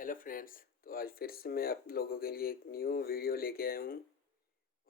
Hello friends. तो आज फिर से मैं आप लोगों के लिए एक न्यू वीडियो लेके आया हूँ।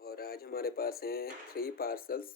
और आज हमारे पास हैं 3 पार्सल्स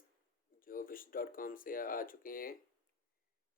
जो wish.com से आ चुके हैं।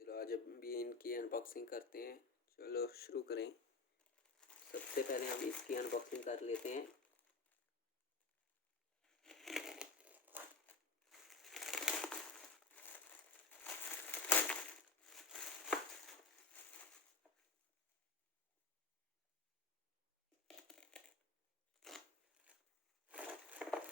चलो आज भी इनकी अनबॉक्सिंग करते हैं। चलो शुरू करें। सबसे पहले हम इसकी अनबॉक्सिंग कर लेते हैं।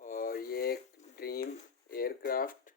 और ये एक ड्रीम एयरक्राफ्ट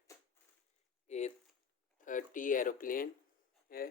A30 एरोप्लेन है।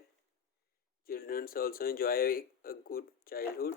Childrens also enjoy a good childhood.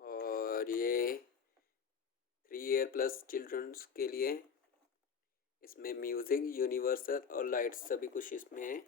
और ये 3 ईयर+ चिल्ड्रंस के लिए। इसमें म्यूज़िक, यूनिवर्सल और लाइट्स सभी कुछ इसमें है।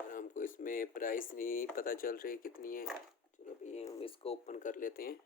और हमको इसमें प्राइस नहीं पता चल रही कितनी है। चलो भैया हम इसको ओपन कर लेते हैं।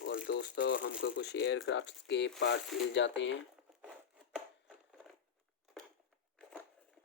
और दोस्तों हमको कुछ एयरक्राफ्ट के पार्ट्स मिल जाते हैं।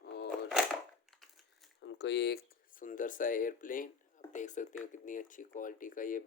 और हमको ये एक सुंदर सा एयरप्लेन, आप देख सकते हो कितनी अच्छी क्वालिटी का ये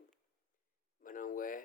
बना हुआ है।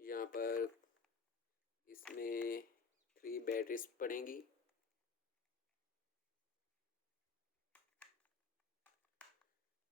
यहाँ पर इसमें 3 बैटरीज पड़ेंगी।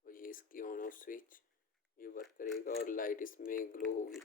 और ये इसकी ऑन ऑफ स्विच, ये वर्क करेगा और लाइट इसमें ग्लो होगी।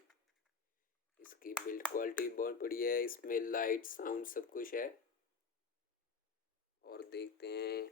इसकी बिल्ड क्वालिटी बहुत बढ़िया है। इसमें लाइट, साउंड सब कुछ है। और देखते हैं।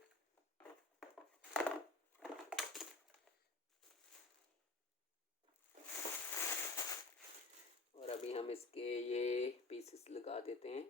और अभी हम इसके ये पीसेस लगा देते हैं।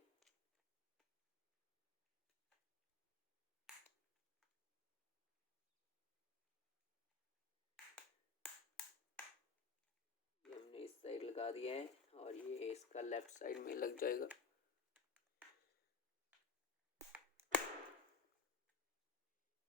ये हमने इस साइड लगा दिया है और ये इसका लेफ्ट साइड में लग जाएगा।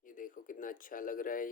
ये देखो कितना अच्छा लग रहा है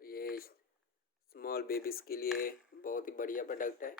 ये स्मॉल बेबीज़ के लिए बहुत ही बढ़िया प्रोडक्ट है।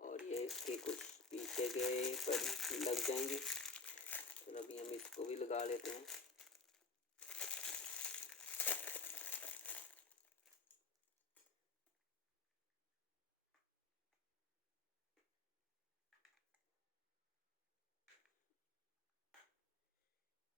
और ये इसके कुछ पीछे के पर लग जाएंगे। चलो अभी हम इसको भी लगा लेते हैं।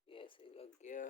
ये ऐसे लग गया।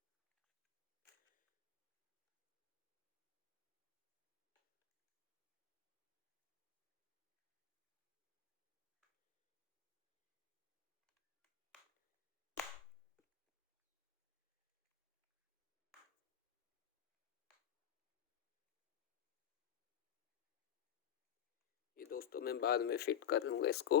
ये दोस्तों मैं बाद में फिट कर लूँगा इसको।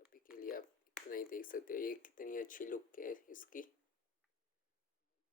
अभी के लिए आप इतना ही देख सकते हो। ये कितनी अच्छी लुक है इसकी।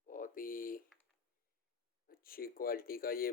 बहुत ही अच्छी क्वालिटी का ये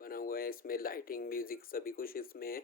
बना हुआ है। इसमें लाइटिंग, म्यूज़िक सभी कुछ इसमें है।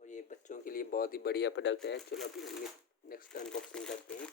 और ये बच्चों के लिए बहुत ही बढ़िया प्रोडक्ट है। चलो अभी हम नेक्स्ट अनबॉक्सिंग करते हैं।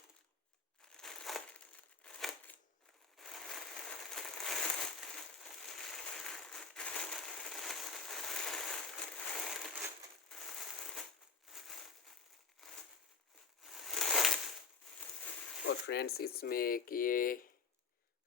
और फ्रेंड्स इसमें एक ये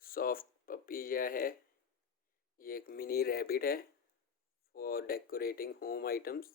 सॉफ्ट पपीजा है। ये एक मिनी रैबिट है फॉर डेकोरेटिंग होम आइटम्स।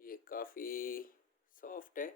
ये काफ़ी सॉफ्ट है।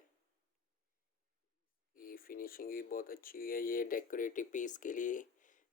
ये फिनिशिंग भी बहुत अच्छी है। ये डेकोरेटिव पीस के लिए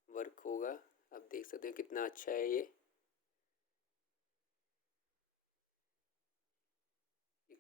वर्क होगा। आप देख सकते हो कितना अच्छा है ये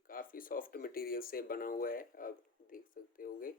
काफ़ी सॉफ्ट मटेरियल से बना हुआ है, आप देख सकते होगे।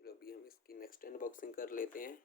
चलो अभी हम इसकी नेक्स्ट अनबॉक्सिंग कर लेते हैं।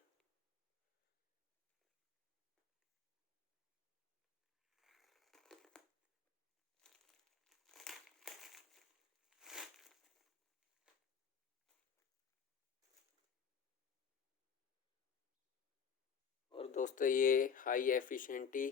और दोस्तों ये high efficiency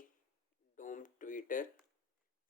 dome tweeter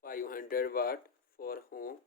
500 watt for home,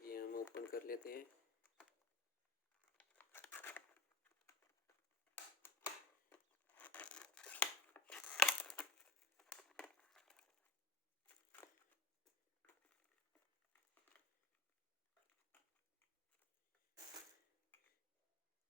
ये हम ओपन कर लेते हैं।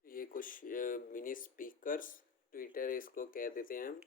ये कुछ मिनी स्पीकर्स ट्विटर इसको कह देते हैं हम।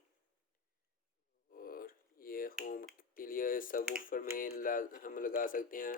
और ये होम के लिए सबवूफर में हम लगा सकते हैं।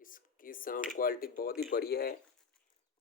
इसकी साउंड क्वालिटी बहुत ही बढ़िया है।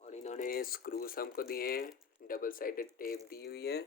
और इन्होंने स्क्रूज हमको दिए हैं, डबल साइडेड टेप दी हुई है।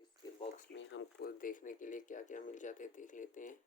इसके बॉक्स में हमको देखने के लिए क्या क्या मिल जाते हैं देख लेते हैं।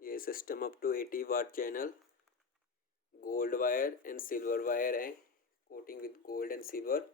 ये system up to 80 watt channel, gold wire and silver wire है, coating with gold and silver.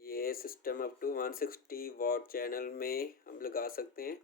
ये system up to 160 watt channel में हम लगा सकते हैं।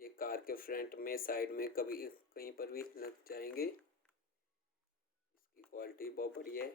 ये कार के फ्रंट में, साइड में, कभी कहीं पर भी लग जाएंगे। इसकी क्वालिटी बहुत बढ़िया है।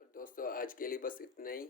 और दोस्तों आज के लिए बस इतना ही।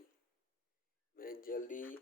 मैं जल्दी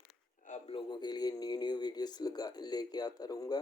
आप लोगों के लिए न्यू वीडियोस लेके आता रहूँगा।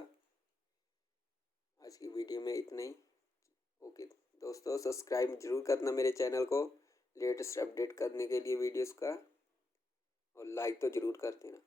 आज की वीडियो में इतना ही। ओके दोस्तों, सब्सक्राइब जरूर करना मेरे चैनल को लेटेस्ट अपडेट करने के लिए वीडियोस का, और लाइक तो ज़रूर कर देना।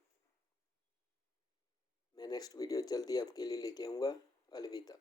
मैं नेक्स्ट वीडियो जल्दी आपके लिए लेके आऊँगा। अलविदा।